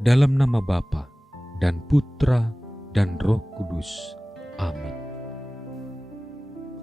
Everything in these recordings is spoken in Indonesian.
Dalam nama Bapa dan Putra dan Roh Kudus. Amin.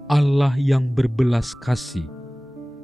Allah yang berbelas kasih,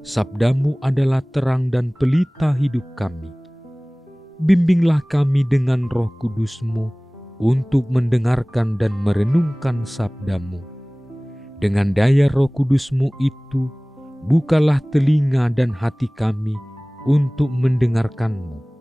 sabda-Mu adalah terang dan pelita hidup kami. Bimbinglah kami dengan Roh Kudus-Mu untuk mendengarkan dan merenungkan sabda-Mu. Dengan daya Roh Kudus-Mu itu, bukalah telinga dan hati kami untuk mendengarkan-Mu.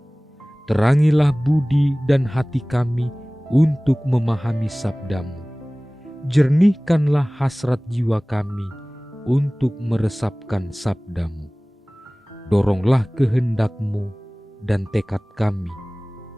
Terangilah budi dan hati kami untuk memahami sabda-Mu. Jernihkanlah hasrat jiwa kami untuk meresapkan sabda-Mu. Doronglah kehendak-Mu dan tekad kami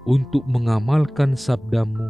untuk mengamalkan sabda-Mu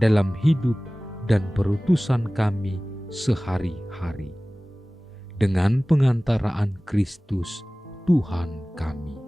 dalam hidup dan perutusan kami sehari-hari. Dengan pengantaraan Kristus Tuhan kami.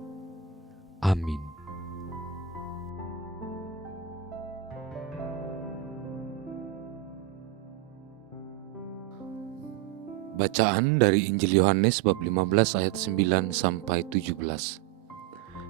Amin. Bacaan dari Injil Yohanes bab 15 ayat 9 sampai 17.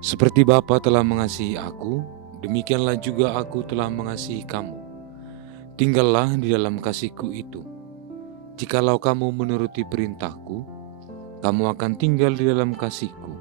Seperti Bapa telah mengasihi aku, demikianlah juga aku telah mengasihi kamu. Tinggallah di dalam kasih-Ku itu. Jikalau kamu menuruti perintah-Ku, kamu akan tinggal di dalam kasih-Ku,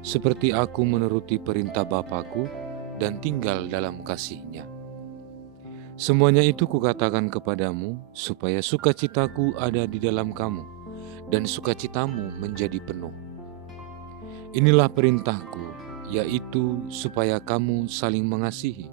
seperti aku menuruti perintah Bapa-Ku dan tinggal dalam kasih-Nya. Semuanya itu kukatakan kepadamu, supaya sukacitaku ada di dalam kamu, dan sukacitamu menjadi penuh. Inilah perintahku, yaitu supaya kamu saling mengasihi,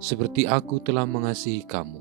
seperti aku telah mengasihi kamu.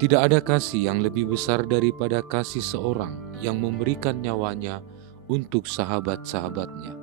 Tidak ada kasih yang lebih besar daripada kasih seorang yang memberikan nyawanya untuk sahabat-sahabatnya.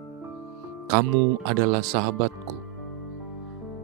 Kamu adalah sahabatku,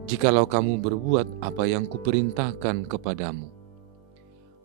jikalau kamu berbuat apa yang kuperintahkan kepadamu.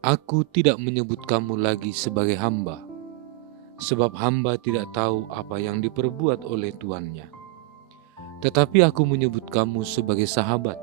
Aku tidak menyebut kamu lagi sebagai hamba, sebab hamba tidak tahu apa yang diperbuat oleh tuannya. Tetapi aku menyebut kamu sebagai sahabat,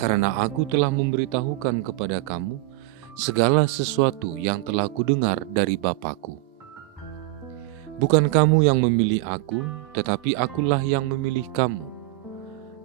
karena aku telah memberitahukan kepada kamu segala sesuatu yang telah kudengar dari Bapa-Ku. Bukan kamu yang memilih aku, tetapi akulah yang memilih kamu.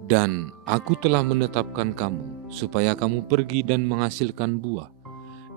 Dan aku telah menetapkan kamu, supaya kamu pergi dan menghasilkan buah,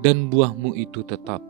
dan buahmu itu tetap.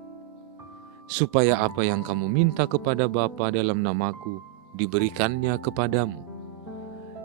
Supaya apa yang kamu minta kepada Bapa dalam namaku, diberikannya kepadamu.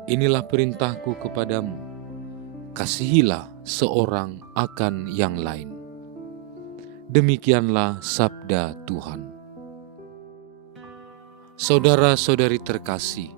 Inilah perintahku kepadamu, kasihilah seorang akan yang lain. Demikianlah sabda Tuhan. Saudara-saudari terkasih,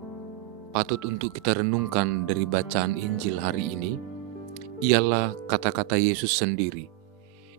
patut untuk kita renungkan dari bacaan Injil hari ini ialah kata-kata Yesus sendiri.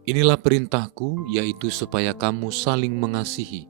Inilah perintahku, yaitu supaya kamu saling mengasihi,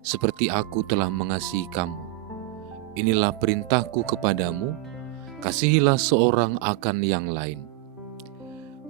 seperti aku telah mengasihi kamu. Inilah perintahku kepadamu, kasihilah seorang akan yang lain.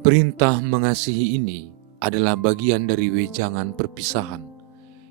Perintah mengasihi ini adalah bagian dari wejangan perpisahan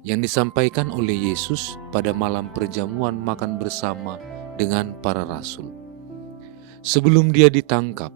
yang disampaikan oleh Yesus pada malam perjamuan makan bersama dengan para rasul. Sebelum dia ditangkap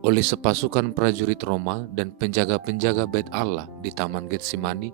oleh sepasukan prajurit Roma dan penjaga-penjaga Bait Allah di Taman Getsemani,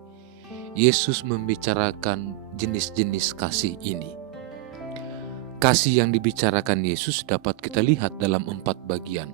Yesus membicarakan jenis-jenis kasih ini. Kasih yang dibicarakan Yesus dapat kita lihat dalam 4 bagian.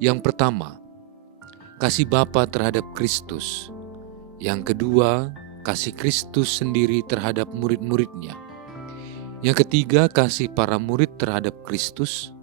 Yang pertama, kasih Bapa terhadap Kristus. Yang kedua, kasih Kristus sendiri terhadap murid-muridnya. Yang ketiga, kasih para murid terhadap Kristus.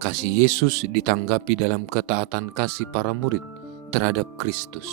Kasih Yesus ditanggapi dalam ketaatan kasih para murid terhadap Kristus.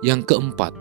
Yang keempat,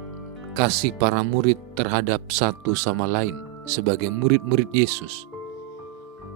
kasih para murid terhadap satu sama lain sebagai murid-murid Yesus.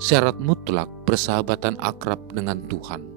Syarat mutlak persahabatan akrab dengan Tuhan.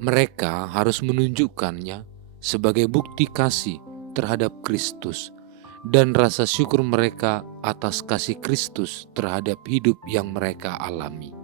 Mereka harus menunjukkannya sebagai bukti kasih terhadap Kristus dan rasa syukur mereka atas kasih Kristus terhadap hidup yang mereka alami.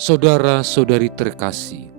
Saudara-saudari terkasih,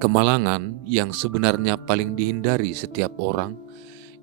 kemalangan yang sebenarnya paling dihindari setiap orang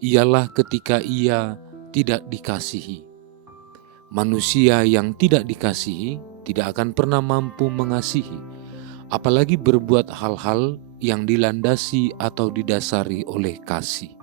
ialah ketika ia tidak dikasihi. Manusia yang tidak dikasihi tidak akan pernah mampu mengasihi, apalagi berbuat hal-hal yang dilandasi atau didasari oleh kasih.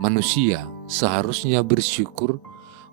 Manusia seharusnya bersyukur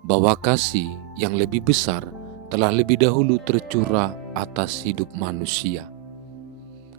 bahwa kasih yang lebih besar telah lebih dahulu tercurah atas hidup manusia.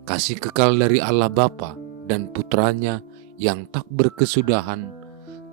Kasih kekal dari Allah Bapa dan Putranya yang tak berkesudahan,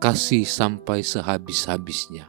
kasih sampai sehabis-habisnya.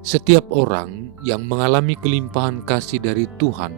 Setiap orang yang mengalami kelimpahan kasih dari Tuhan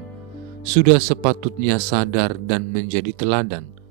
sudah sepatutnya sadar dan menjadi teladan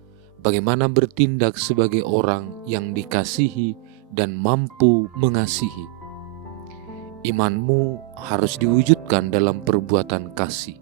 bagaimana bertindak sebagai orang yang dikasihi dan mampu mengasihi. Imanmu harus diwujudkan dalam perbuatan kasih.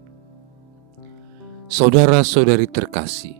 Saudara-saudari terkasih,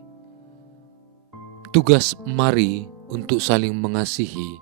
tugas mari untuk saling mengasihi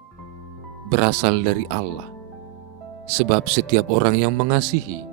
berasal dari Allah. Sebab setiap orang yang mengasihi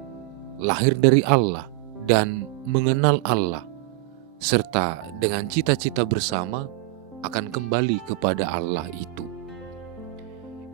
lahir dari Allah dan mengenal Allah, serta dengan cita-cita bersama akan kembali kepada Allah itu.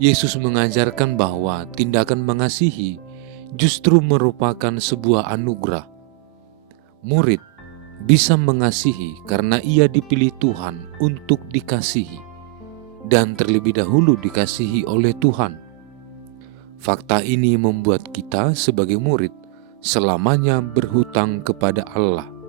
Yesus mengajarkan bahwa tindakan mengasihi justru merupakan sebuah anugerah. Murid bisa mengasihi karena ia dipilih Tuhan untuk dikasihi dan terlebih dahulu dikasihi oleh Tuhan. Fakta ini membuat kita sebagai murid selamanya berhutang kepada Allah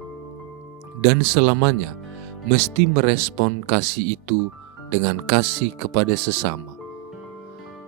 dan selamanya mesti merespon kasih itu dengan kasih kepada sesama.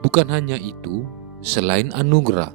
Bukan hanya itu, selain anugerah,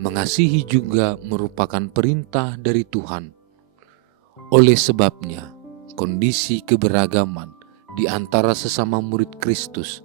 mengasihi juga merupakan perintah dari Tuhan. Oleh sebabnya, kondisi keberagaman di antara sesama murid Kristus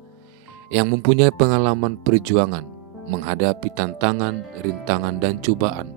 yang mempunyai pengalaman perjuangan menghadapi tantangan, rintangan, dan cobaan,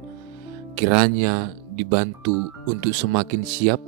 kiranya dibantu untuk semakin siap,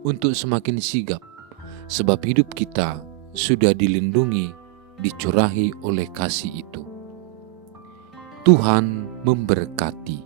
untuk semakin sigap, sebab hidup kita sudah dilindungi, dicurahi oleh kasih itu. Tuhan memberkati.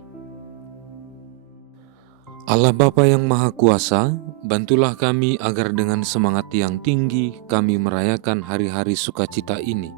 Allah Bapa yang Maha Kuasa, bantulah kami agar dengan semangat yang tinggi kami merayakan hari-hari sukacita ini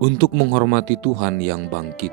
untuk menghormati Tuhan yang bangkit.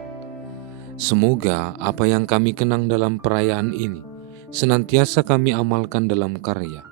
Semoga apa yang kami kenang dalam perayaan ini senantiasa kami amalkan dalam karya.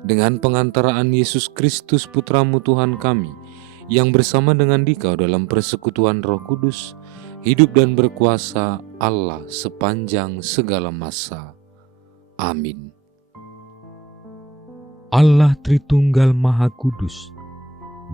Dengan pengantaraan Yesus Kristus Putramu Tuhan kami, yang bersama dengan Dikau dalam persekutuan Roh Kudus, hidup dan berkuasa Allah sepanjang segala masa. Amin. Allah Tritunggal Maha Kudus,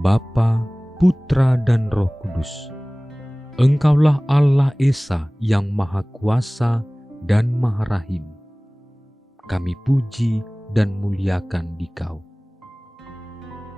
Bapa, Putra, dan Roh Kudus. Engkaulah Allah Esa yang Maha Kuasa dan Maha Rahim. Kami puji dan muliakan Dikau.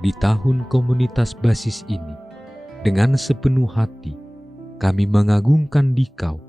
Di tahun komunitas basis ini, dengan sepenuh hati, kami mengagungkan Dikau,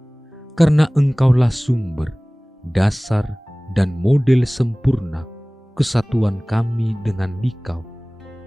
karena Engkaulah sumber, dasar, dan model sempurna kesatuan kami dengan Dikau,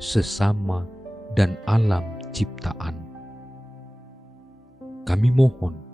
sesama dan alam ciptaan. Kami mohon,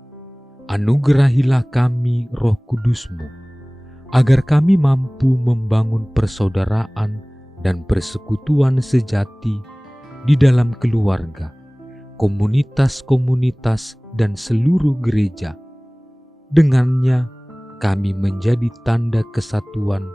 anugerahilah kami Roh Kudus-Mu, agar kami mampu membangun persaudaraan dan persekutuan sejati di dalam keluarga, komunitas-komunitas, dan seluruh gereja. Dengannya, kami menjadi tanda kesatuan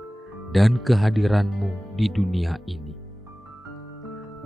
dan kehadiran-Mu di dunia ini.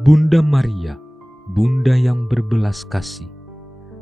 Bunda Maria, Bunda yang berbelas kasih,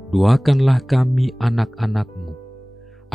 doakanlah kami anak-anak-Mu,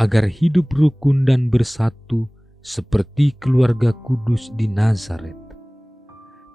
agar hidup rukun dan bersatu seperti keluarga kudus di Nazaret,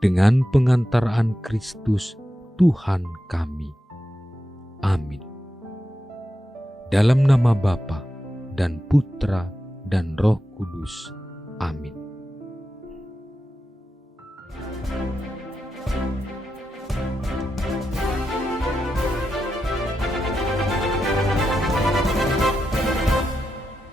dengan pengantaraan Kristus Tuhan kami. Amin. Dalam nama Bapa dan Putra dan Roh Kudus. Amin.